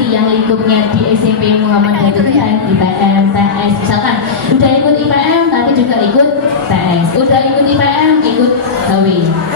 organisasi yang lingkupnya di SMP Muhammad Hadirin, IPM, PS, misalkan udah ikut IPM tapi juga ikut PS, udah ikut IPM ikut HW.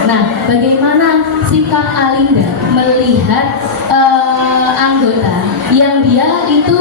Nah, bagaimana sikap Alinda melihat anggota yang dia itu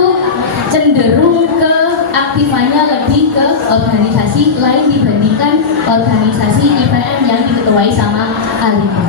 cenderung ke aktifannya lebih ke organisasi lain dibandingkan organisasi IPM yang diketuai sama Alinda?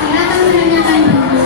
Saya akan menanyakan dulu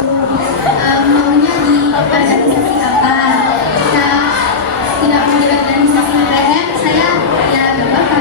maunya di organisasi apa. Jika tidak mau di organisasi IPM, saya ya gak apa-apa.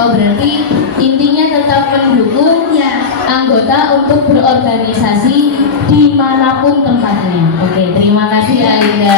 Oh, berarti intinya tetap mendukung Ya, anggota untuk berorganisasi dimanapun tempatnya. Oke, terima kasih Alinda.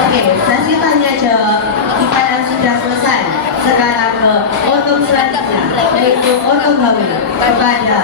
Oke, sesi tanya jawab IPM sudah selesai. Sekarang ke otom selanjutnya, yaitu otom HW kepada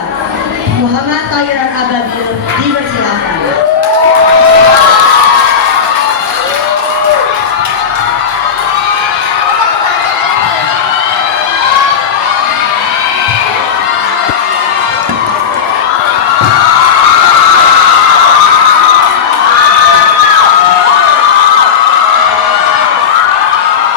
Muhammad Khairan Ababil, dipersilakan.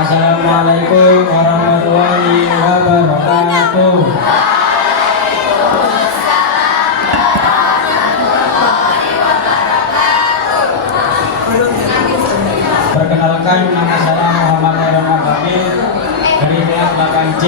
Assalamualaikum warahmatullahi wabarakatuh. Perkenalkan, nama saya Muhammad Khairan Ababil dari kelas 8C.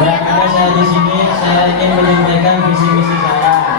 Yang ada saya di sini, saya ingin menyampaikan visi misi saya.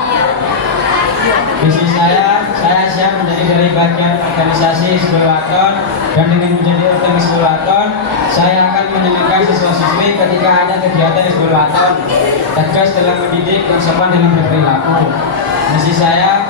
Visi saya siap menjadi dari bagian organisasi Hizbul Waton, dan dengan menjadi organisasi Hizbul Waton, saya akan menyenangkan siswa-siswi ketika ada kegiatan Hizbul Waton, tegas dalam mendidik dan sopan dalam berperilaku. Misi saya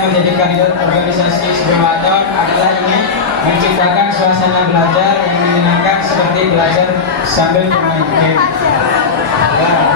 menjadikan organisasi Hizbul Waton adalah ingin menciptakan suasana belajar yang menyenangkan seperti belajar sambil bermain game.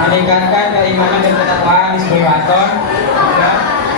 Meningkatkan keimanan dan ketakwaan Hizbul Waton,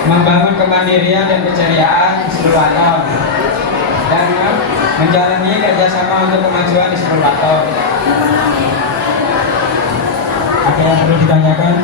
membangun kemandirian dan keceriaan Hizbul Waton, dan menjalani kerjasama untuk kemajuan Hizbul Waton. Ada yang perlu ditanyakan?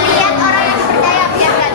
lihat orang yang dipercaya biar gak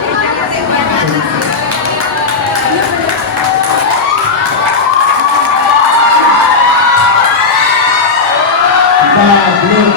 Nah, belum.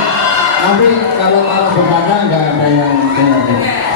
Nanti kalau malah berkata nggak ada yang dengar.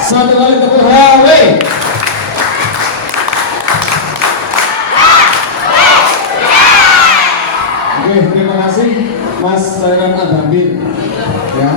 Satu kali tepuk HW. Oke, terima kasih Mas Khairan Ababil. Ya.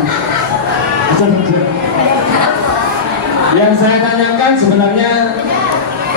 Yang saya tanyakan sebenarnya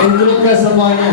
include ke semuanya.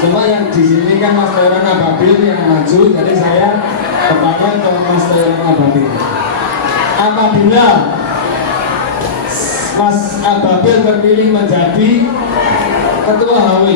Cuma yang di sini kan Mas Khairan Ababil yang maju, jadi saya kepada ke Mas Khairan Ababil. Apabila Mas Ababil terpilih menjadi ketua HW,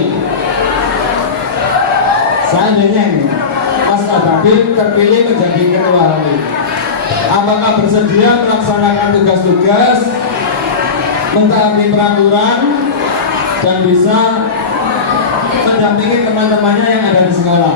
seandainya ini Mas Ababil terpilih menjadi ketua HW, apakah bersedia melaksanakan tugas-tugas, mentaati peraturan, dan bisa mendampingi teman-temannya yang ada di sekolah?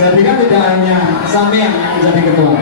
Jadi kan tidak hanya sampean yang menjadi ketua,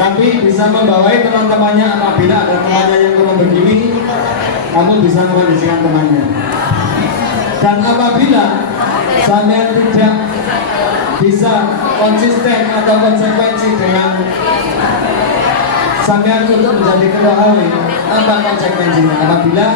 tapi bisa membawai teman-temannya. Apabila ada temannya yang kurang begini, kamu bisa mengondisikan temannya. Dan apabila sampean tidak bisa konsisten atau konsekuensi dengan sampean untuk menjadi ketua HW, apa konsekuensinya apabila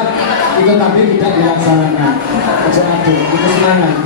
itu tadi tidak dilaksanakan? Itu semangat.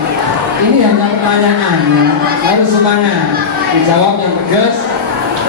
Ini hanya pertanyaan, ya. Harus semangat, dijawab yang tegas,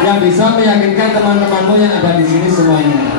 yang bisa meyakinkan teman-temanmu yang ada di sini semuanya.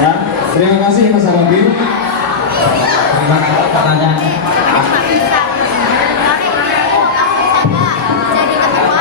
Ya, terima kasih Mas Ababil. Terima kasih pertanyaannya. jadi ketua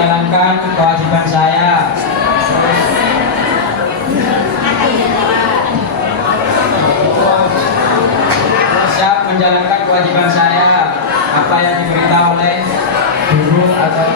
menjalankan kewajiban saya. Siap menjalankan kewajiban saya apa yang diberitahu oleh guru atau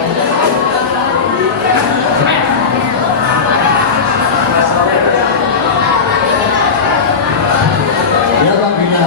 Ya apabila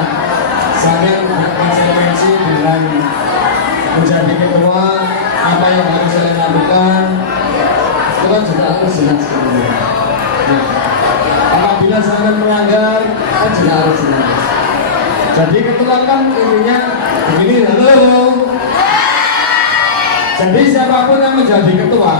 saya punya konsekuensi dengan menjadi ketua, apa yang harus saya lakukan itu kan juga harus jelas. Ya. Apabila saya melanggar, kan juga harus jelas. Jadi ketua kan intinya begini, halo. Jadi siapapun yang menjadi ketua,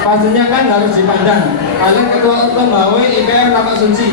pastinya kan harus dipandang. Kalian ketua umum HW IPM Lapak Suci.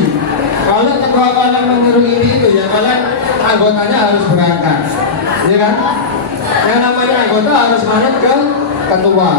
Kalau ketua kalian menyeru ini itu ya kalian anggotanya harus berangkat, ya kan? Yang namanya anggota harus manut ke ketua.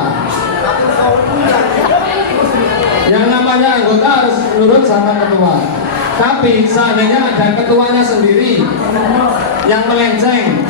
Yang namanya anggota harus nurut sama ketua. Tapi seandainya ada ketuanya sendiri yang melenceng,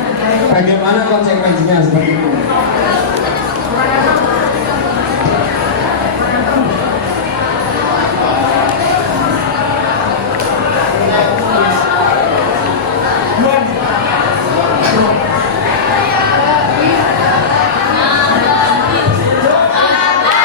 bagaimana konsekuensinya seperti itu?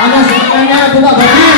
Ada semuanya buka bagi.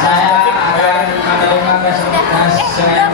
Saya akan menerima konsekuensi saya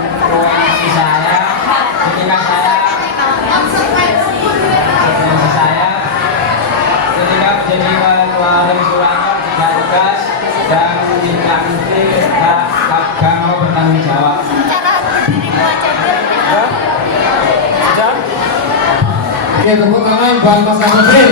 ketika menjadi ketua Sulawesi tidak tegas dan tidak mesti gak mau bertanggung jawab. Oke, tepuk tangan buat Mas Kapolri.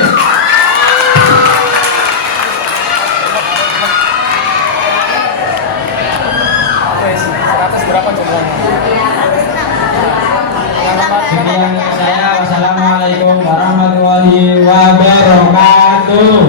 Sekian saya, wassalamualaikum warahmatullahi wabarakatuh.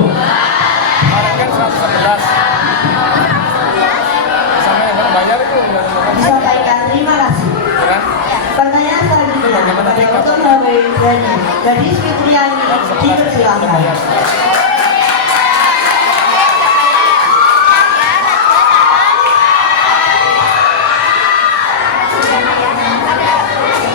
Disampaikan terima kasih. Pertanyaan selanjutnya dari Otom Hawaii Brani, Gadis Fitriani, dipersilakan.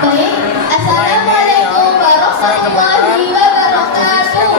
Baik, Assalamualaikum warahmatullahi wabarakatuh.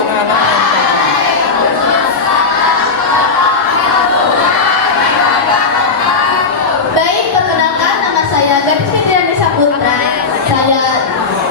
Baik, perkenalkan nama saya Gadis Fitriani Saputra. Saya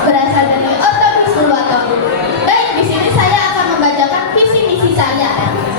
berasal dari Otom Purwaton. Baik, di sini saya akan membacakan visi misi saya.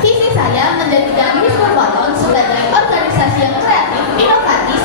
Visi saya menjadikan Miss Purwaton sebagai organisasi yang kreatif, inovatif,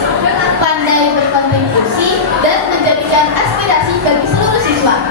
pandai berkontribusi, dan menjadikan aspirasi bagi seluruh siswa.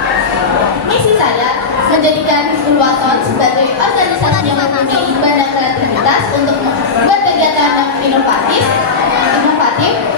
Misi saya menjadikan Miss Purwaton sebagai organisasi yang mempunyai banyak kreativitas untuk membuat kegiatan yang inovatif,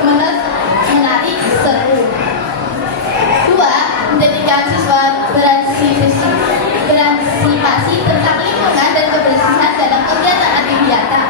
menarik, seru. 2. Menjadikan siswa berpartisipasi tentang lingkungan dan kebersihan dalam kegiatan aktivitas.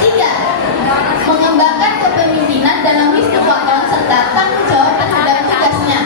3. Mengembangkan kepemimpinan dalam Miss Purwaton serta tanggung jawab terhadap tugasnya.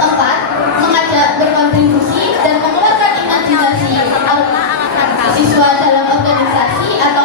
4. Mengajak berkontribusi dan mengeluarkan imajinasi siswa dalam organisasi atau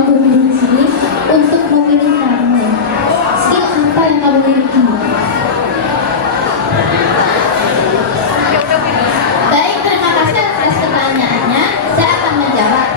kamu berdiri di sini untuk memilih kamu. Skill apa yang kamu miliki? Baik, terima kasih atas pertanyaannya. Saya akan menjawab.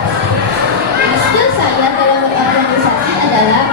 Skill saya dalam berorganisasi adalah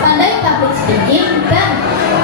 pandai public speaking dan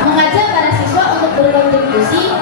mengajak para siswa untuk berkontribusi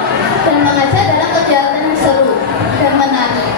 dan mengajak dalam kegiatan yang seru dan menarik.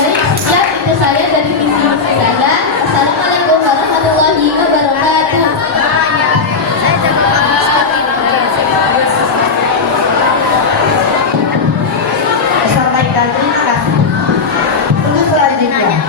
Baik, sekian itu saya dari visi misi saya. Assalamualaikum warahmatullahi wabarakatuh. Sampaikan terima kasih. Untuk selanjutnya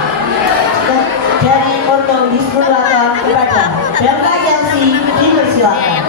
dari Orto Bismillah kepada Bapak Yelsi dipersilakan.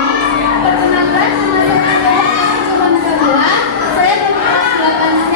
Perkenalkan, nama saya Suman Kabila. Saya dari kelas 8C.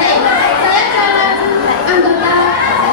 Saya calon anggota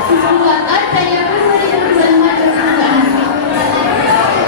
Bismillah dari April 2025 2026.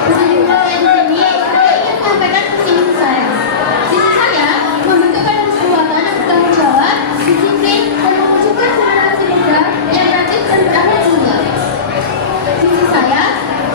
Berjumpa saya di sini, saya ingin sampaikan visi misi saya. Visi saya membentuk badan kekuatan yang bertanggung jawab, disiplin, dan mewujudkan generasi muda yang kreatif dan berakhir mulia. Visi saya,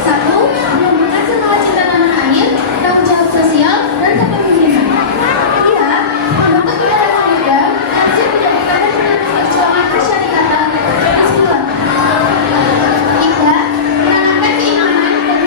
1. Menumbuhkan semangat cinta tanah air, tanggung jawab sosial, dan kepemimpinan. 2. Membentuk generasi muda yang siap menjadi kader penerus perjuangan masyarakat Bismillah. 3. Menanamkan keimanan dan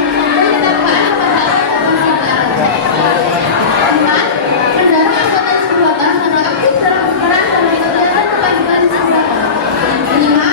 ketakwaan kepada Allah Subhanahu wa Ta'ala. 4. Mendorong anggota Bismillah menjadi aktif dalam berperan dalam kegiatan kepanduan Bismillah. 5.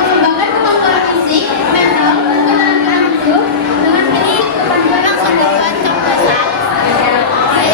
Mengembangkan kemampuan fisik, mental, dan keterampilan hidup dengan prinsip kepanduan Bismillah. Saya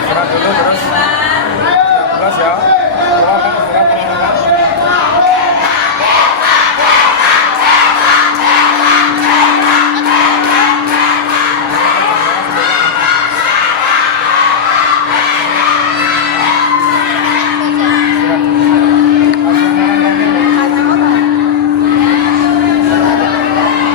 Istirahat dulu terus. Terus ya. Doakan istirahat teman-teman.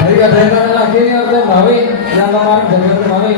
Jadi ada yang tanya lagi nih Orto Bawi yang kemarin dari Orto Bawi.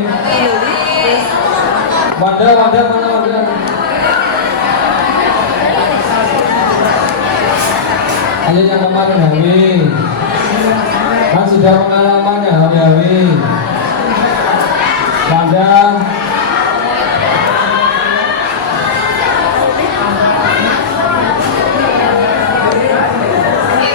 Wanda mana Wanda? Ayo yang kemarin Hawi. Kan sudah pengalaman ya Hawi. Wanda.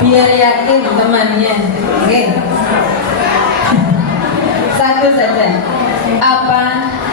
Biar yakin temannya. Oke. Satu saja. Apa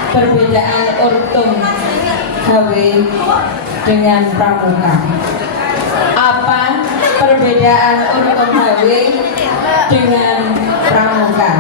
perbedaan Ortum HW dengan Pramuka? Apa perbedaan Ortum HW dengan Pramuka?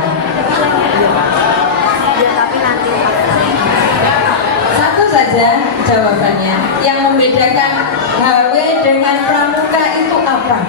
Satu saja jawabannya. Yang membedakan HW dengan Pramuka itu apa?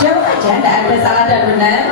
Jawab aja, tidak ada salah dan benar.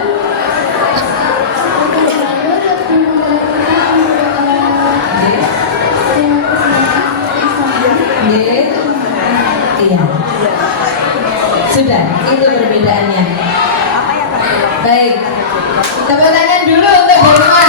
Iya. Sudah, itu perbedaannya. Baik. Tepuk tangan dulu untuk Burma.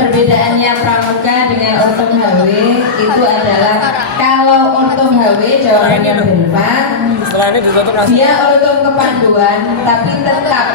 Perbedaannya Pramuka dengan Ortum HW itu adalah kalau Ortum HW jawabannya benar, Setelah ini ditutup nasi. dia Ortum kepanduan tapi tetap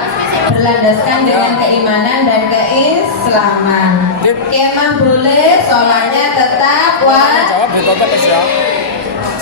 berlandaskan dengan keimanan dan keislaman. Kemah boleh, sholatnya tetap Jawab ditutup ya.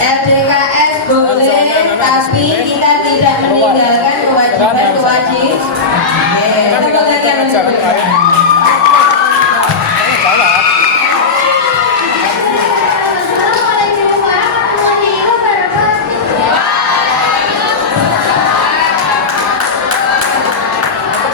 LDKS boleh, tapi kita tidak meninggalkan kewajiban Sampai itu wajib. Tepuk tangan untuk beliau. Assalamualaikum warahmatullahi wabarakatuh.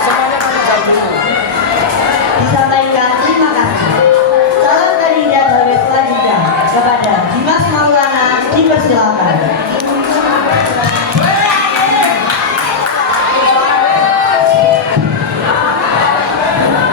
Semuanya kan jauh dulu. Disampaikan terima kasih. Salam dari Dabawe selanjutnya kepada Dimas Maulana dipersilakan.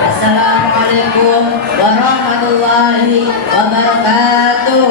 Assalamualaikum warahmatullahi wabarakatuh.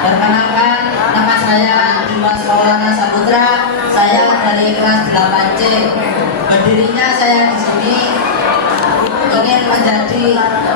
Perkenalkan, nama saya Dimas Maulana Saputra. Saya dari kelas 8C. Berdirinya saya di sini ingin menjadi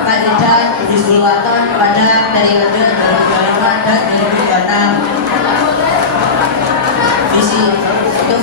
kandidat di Sulwaton pada periode 2025 dan 2026.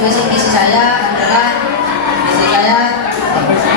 Visi misi saya adalah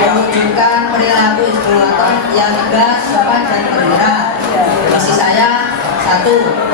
mewujudkan perilaku Sulwaton yang tegas, sopan dan bergerak. Misi saya 1.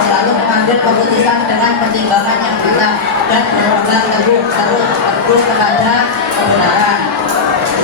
Selalu mengambil keputusan dengan pertimbangan yang matang dan berpegang teguh kepada kebenaran.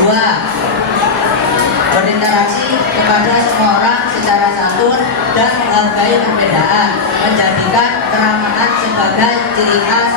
2. Berinteraksi kepada semua orang secara santun dan menghargai perbedaan, menjadikan keramahan sebagai ciri khas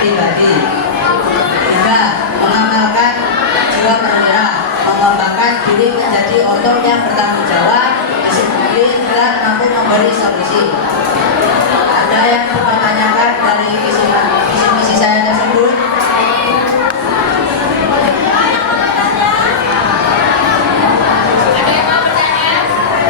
pribadi. 3. Mengamalkan jiwa bergerak, mengembangkan diri menjadi otor yang bertanggung jawab, disiplin dan mampu memberi solusi. Ada yang dipertanyakan dari visi misi saya tersebut?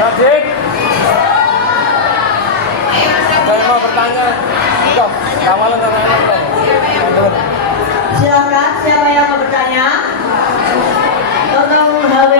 Adik. Ada yang mau bertanya? Stop. Kawalan tangannya. Silakan siapa yang mau bertanya? Tolong HW,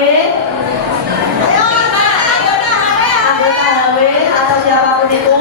anggota HW atau siapapun itu.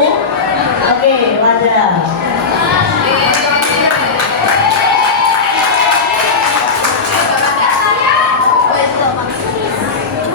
Oke, wajar.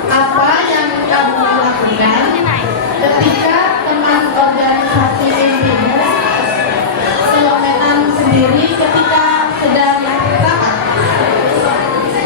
Apa yang kamu lakukan ketika teman organisasi mimpimu selometan sendiri ketika sedang rapat?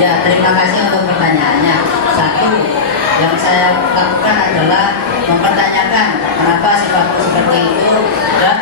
Ya, terima kasih untuk pertanyaannya. 1. Yang saya lakukan adalah mempertanyakan kenapa sifatku seperti itu, dan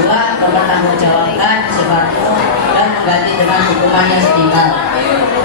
2. Mempertanggungjawabkan sifatku dan mengganti dengan hukuman yang setimpal.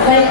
Baik.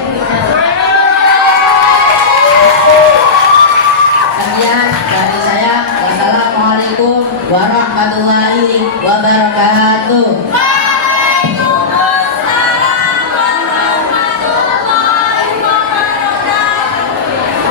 Sekian dari saya. Wassalamualaikum warahmatullahi wabarakatuh.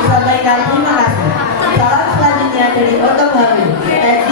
Disampaikan terima kasih. Salam selanjutnya dari Otong HW.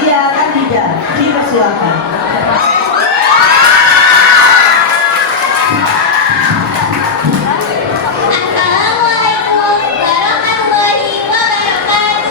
Dia kandidat dipersilakan. Assalamualaikum warahmatullahi wabarakatuh.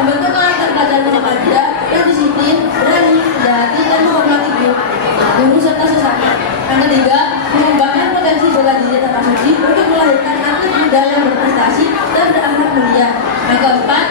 membentuk karakter pelajar remaja yang disiplin, berani, berhati, dan menghormati guru serta sesama. Yang ketiga, mengembangkan potensi bela diri tanpa suci untuk melahirkan atlet muda yang berprestasi dan berakhlak mulia. Yang keempat,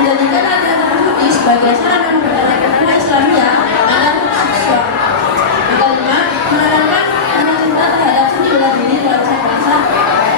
menjadikan latihan tanpa suci sebagai sarana memperdayakan anak Islamiyah agar siswa. Yang kelima, menanamkan rasa cinta terhadap seni bela diri bangsa bangsa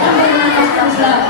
yang bermanfaat Islam.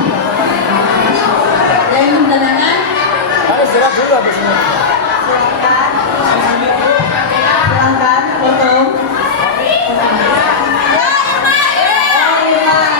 Yang menandakan Ayo istirahat dulu habis ini. silahkan foto.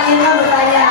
Lima bertanya.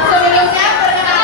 Sebelumnya perkenalkan.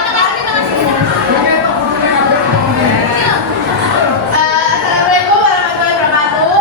Assalamualaikum warahmatullahi wabarakatuh.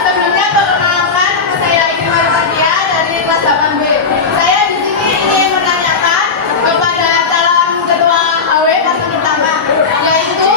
Sebelumnya perkenalkan, saya Iqbal Fadia dari kelas 8B. Saya di sini ingin menanyakan kepada calon ketua HW pasang pertama, yaitu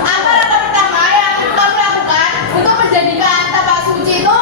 apa langkah pertama yang kamu lakukan untuk menjadikan tapak suci itu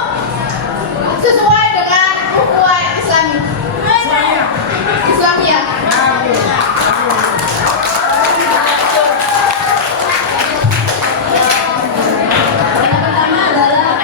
sesuai dengan ukhuwah Islami? Islamiyah. Yang pertama adalah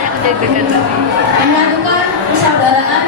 menyatukan persaudaraan.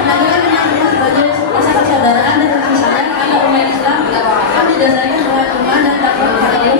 Menyatukan dengan sebagai rasa persaudaraan dan kasih sayang karena umat Islam yang didasarkan dengan iman dan takwa kepada Allah.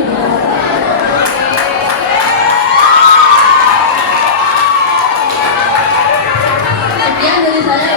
Sekian dari saya.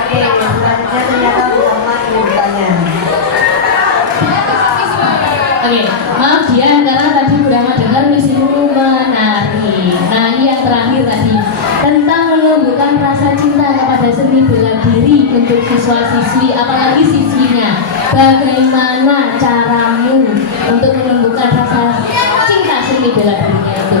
Oke, maaf dia karena tadi udah dengar disuruh menari. Nah ini yang terakhir tadi tentang menumbuhkan rasa cinta kepada seni bela diri untuk siswa-siswi, apalagi siswinya. Bagaimana caramu untuk menumbuhkan rasa cinta seni bela dirinya itu?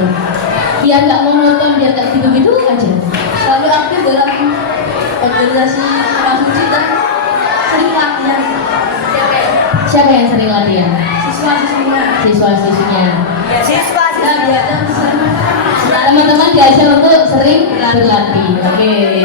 Biar nggak monoton, biar nggak gitu-gitu aja. Selalu aktif dalam organisasi suci dan sering latihan. Siapa yang sering latihan? Siswa-siswinya. Siswa-siswinya. Siswa dan diajar sering. Teman-teman diajar untuk sering berlatih. Oke.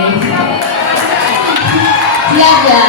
Siap ya?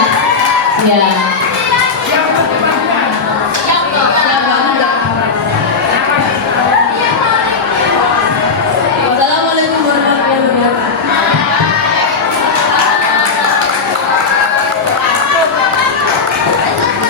Siap. Wassalamualaikum warahmatullahi wabarakatuh.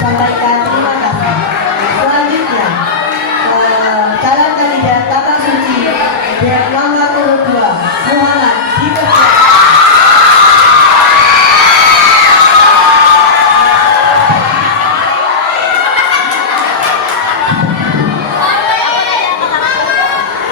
Sampaikan terima kasih. Selanjutnya, calon kandidat tapak suci yang nomor urut 2 Muhammad dipersilakan.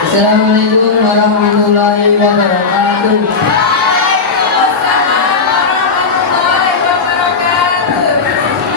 Assalamualaikum warahmatullahi wabarakatuh.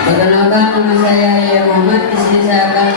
Perkenalkan, nama saya Yahya Muhammad. Di sini saya akan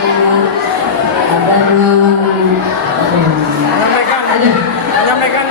Menyampaikan.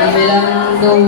dibilang untuk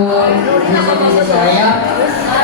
visi-misi saya.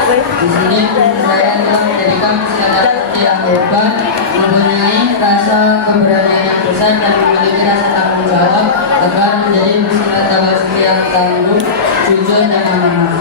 Di sini saya telah menjadikan kesadaran yang hebat, mempunyai rasa keberanian yang besar dan memiliki rasa tanggung jawab agar menjadi muslim tabaski yang tangguh, jujur dan amanah.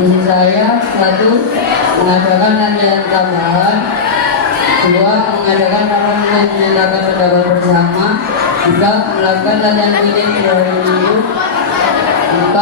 Misi saya: 1. Mengadakan latihan tambahan. 2. Mengadakan rapat untuk menyatakan pendapat bersama. 3. Melakukan latihan rutin di hari Minggu. 4.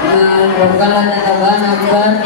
Melakukan latihan tambahan agar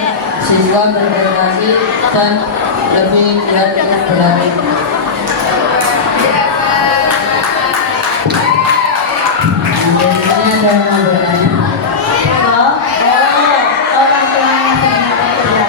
siswa berprestasi dan lebih giat untuk berlatih. Di sini ada yang mau bertanya. Orang tuanya sedang bekerja.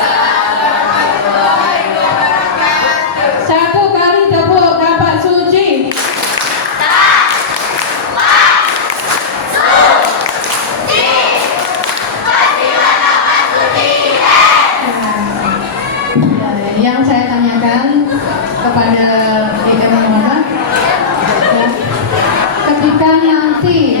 ketika nanti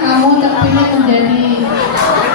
kamu terpilih menjadi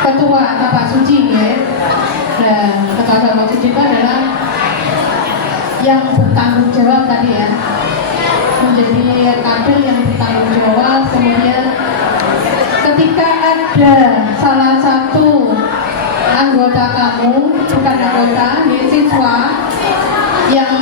ketua tapak suci ya. Dan ketua tapak suci itu adalah yang bertanggung jawab tadi ya, menjadi kader yang bertanggung jawab. Kemudian ketika ada salah satu anggota kamu, bukan anggota, ya, siswa yang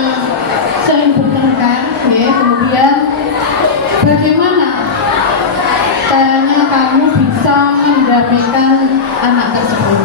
sering bertengkar, ya, kemudian bagaimana caranya kamu bisa mendamaikan anak tersebut?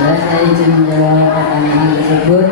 Ya, saya izin menjawab pertanyaan tersebut.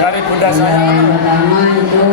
Dari bunda saya. Yang pertama itu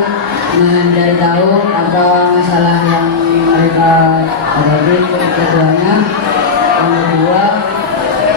mencari tahu apa masalah yang mereka hadapi keduanya. Yang kedua,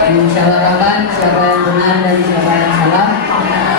mengusahakan siapa yang benar dan siapa yang salah.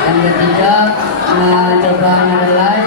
Yang ketiga, mencoba menilai.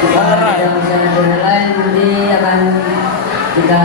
Jika tidak bisa menilai, nanti akan kita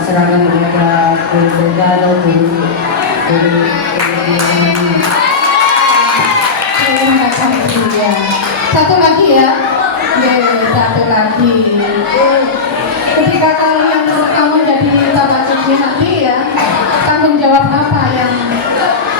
serahkan kepada guru atau guru. Satu lagi ya, satu lagi. Ketika kamu jadi tapak suci nanti ya, tanggung jawab apa yang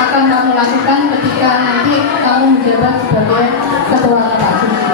akan kamu lakukan ketika nanti kamu menjabat sebagai ketua tapak suci?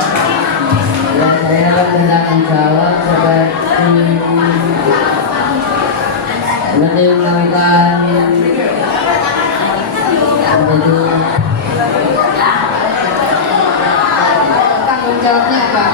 Ya, saya akan bertanggung jawab seperti melakukan Tanggung jawabnya apa?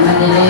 Menjadi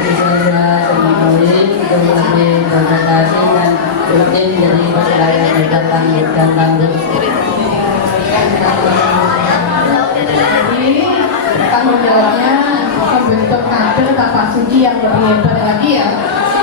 siswa mengetahui untuk lebih berprestasi dan rutin dari masyarakat dan tanggung. Jadi tanggung jawabnya membentuk kader tapak suci yang lebih hebat lagi ya.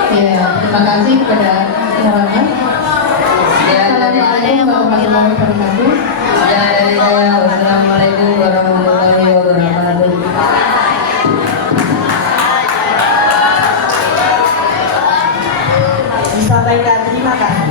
Ya, terima kasih kepada Muhammad. Assalamualaikum warahmatullahi wabarakatuh. Ya, dari saya, wassalamualaikum warahmatullahi wabarakatuh. Disampaikan terima kasih.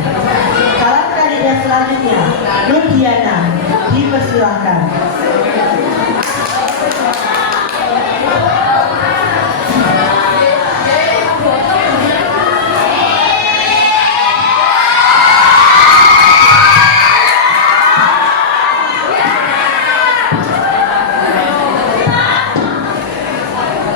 Salam kandidat selanjutnya, Nur Diana, dipersilahkan.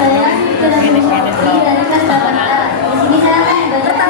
Saya dari kelas 8A. Di sini saya akan membaca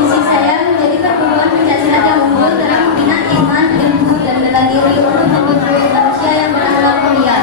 visi saya menjadi perguruan pencaksilat yang unggul dalam membina iman, ilmu, dan bela diri untuk membentuk manusia yang berakhlak mulia.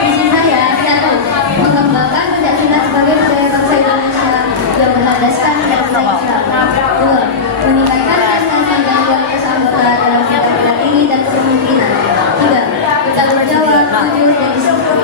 Visi saya 1. Mengembangkan pencaksilat sebagai budaya bangsa Indonesia yang berlandaskan pada nilai Islam. 2. Meningkatkan prestasi dan kualitas anggota dalam bidang bela diri dan kepemimpinan. 3. Bertanggung jawab, jujur, dan disiplin.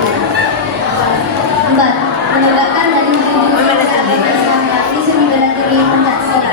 4. Menegakkan dan menjunjung Islam praktisi bela diri pencaksilat.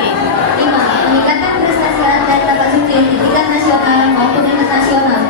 5. Meningkatkan prestasi atlet tapak suci di tingkat nasional maupun internasional.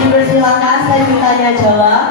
Dipersilakan saya ditanya jawab.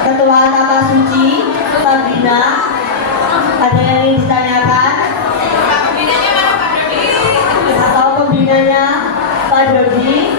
Ketua tapak suci, Sabrina, ada yang ingin ditanyakan? Atau pembinanya, Pak Dodi?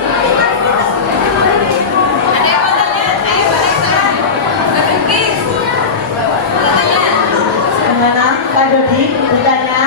Gimana, Pak Dodi bertanya?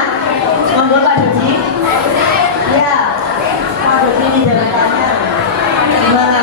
Monggo Pak Dodi. Ya, Pak Dodi di jalan tanya. Gimana?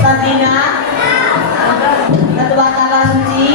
Sabrina, ketua tapak suci.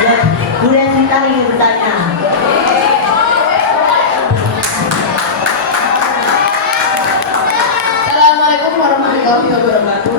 Ya, Bu Revita ingin bertanya. Assalamualaikum warahmatullahi wabarakatuh.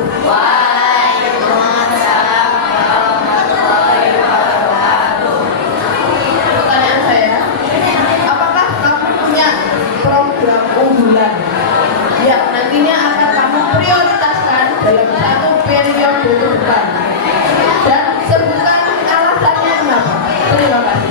Pertanyaan saya, apakah kamu punya program unggulan yang nantinya akan kamu prioritaskan dalam periode ke depan. Dan sebutkan alasannya kenapa. Terima kasih.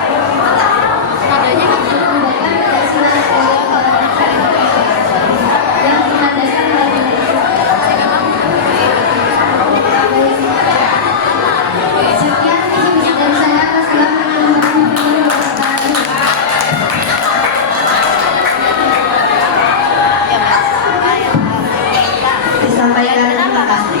Disampaikan terima kasih.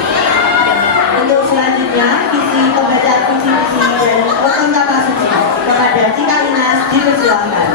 Untuk selanjutnya, visi pembacaan visi misi dari Oton Kapasuci kepada Cika Inas dipersilakan.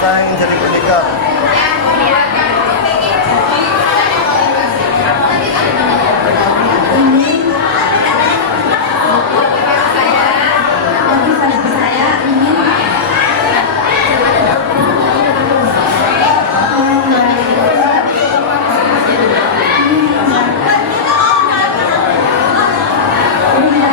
Saya ingin jadi pendidikan.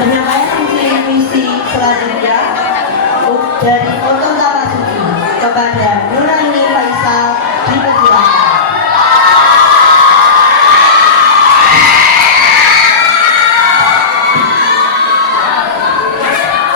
Penyampaian visi selanjutnya dari Oton Kapasuci kepada Nuraini Faisal dipersilakan.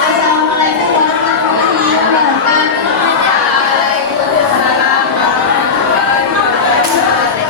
Assalamualaikum warahmatullahi wabarakatuh.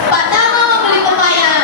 Pak Tama mau beli pepaya.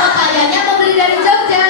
Pepayanya mau beli dari Jogja.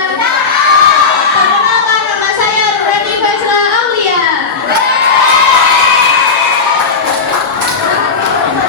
Perkenalkan, nama saya Nuraini Faisal Aulia.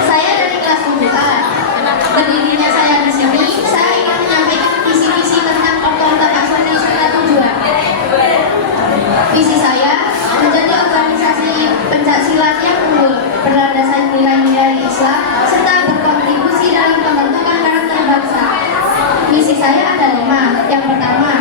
Saya dari kelas 4. Berdirinya saya di sini, saya ingin menyampaikan visi-visi tentang Oton Kapasuci serta tujuan. Visi saya menjadi organisasi pencaksilat yang unggul, berlandaskan nilai-nilai Islam, serta berkontribusi dalam pembentukan karakter bangsa. Visi saya ada 5. Yang pertama,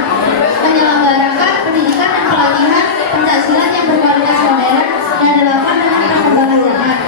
menyelenggarakan pendidikan dan pelatihan pencaksilat yang berkualitas modern dan relevan dengan perkembangan zaman.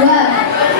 2.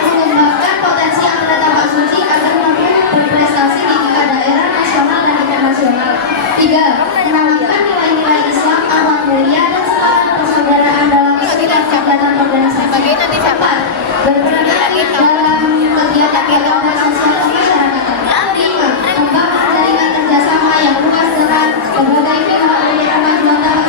Mengembangkan potensi anggota Kapasuci agar mampu berprestasi di tingkat daerah, nasional, dan internasional. 3. Menawarkan nilai-nilai Islam, akhlak mulia, dan semangat persaudaraan dalam setiap kegiatan organisasi. 4. Berperan dalam kegiatan dan sosial kemasyarakatan. 5. Membangun jaringan kerjasama yang luas dengan berbagai pihak untuk kemajuan tanah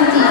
suci.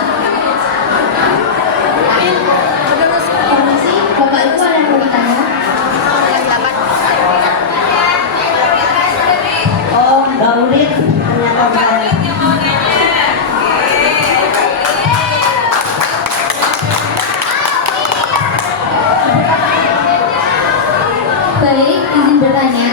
Permisi, Bapak Ibu ada yang mau ditanya? Oh, Mbak Udin ternyata baik. Baik, izin bertanya.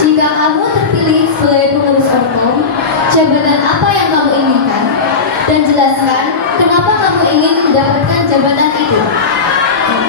Jika kamu terpilih sebagai pengurus Ortom, jabatan apa yang kamu inginkan? Dan jelaskan kenapa kamu ingin mendapatkan jabatan itu.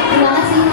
Terima kasih.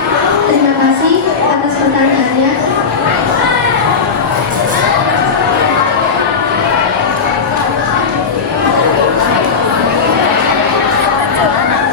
Terima kasih atas pertanyaannya.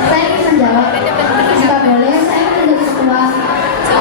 Saya ingin menjawab. Jika boleh, saya menjadi ketua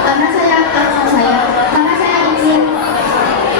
karena saya ingin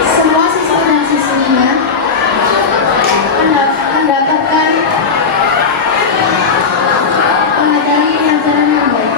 semua siswa dan siswinya mendapatkan pengajaran yang baik.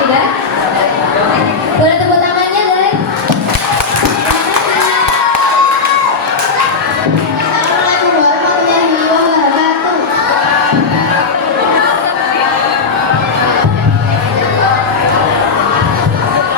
Sudah? Boleh tepuk tangannya, guys. Assalamualaikum warahmatullahi wabarakatuh.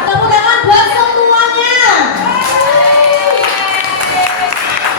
Tepuk tangan buat semuanya.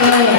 Oke,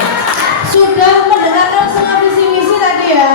sudah mendengarkan semua visi misi tadi ya.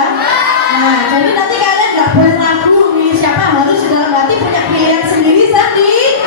Nah, jadi nanti kalian nggak boleh ragu milih siapa, harus dalam hati punya pilihan sendiri sendiri.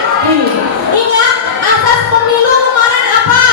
Ingat asas pemilu kemarin apa?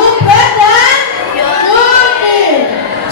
Luber dan jurdil,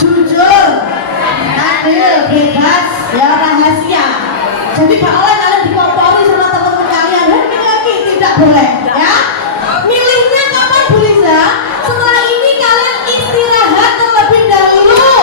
jujur, adil, bebas, ya rahasia. Jadi kalau kalian dikompori sama teman-teman kalian, dan ini lagi tidak boleh, ya. Milihnya kapan, Bu Liza? Setelah ini kalian istirahat terlebih dahulu.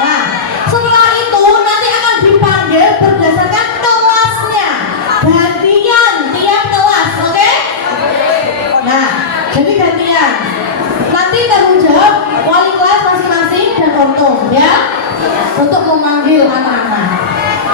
Nah, setelah itu nanti akan dipanggil berdasarkan kelasnya, gantian tiap kelas, oke? Nah, jadi gantian. Nanti tanggung jawab wali kelas masing-masing dan Ortom, ya, untuk memanggil anak-anak.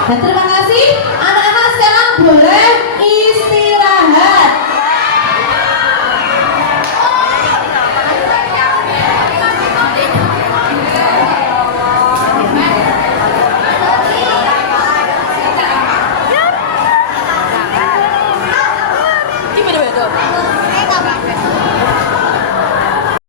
Dan terima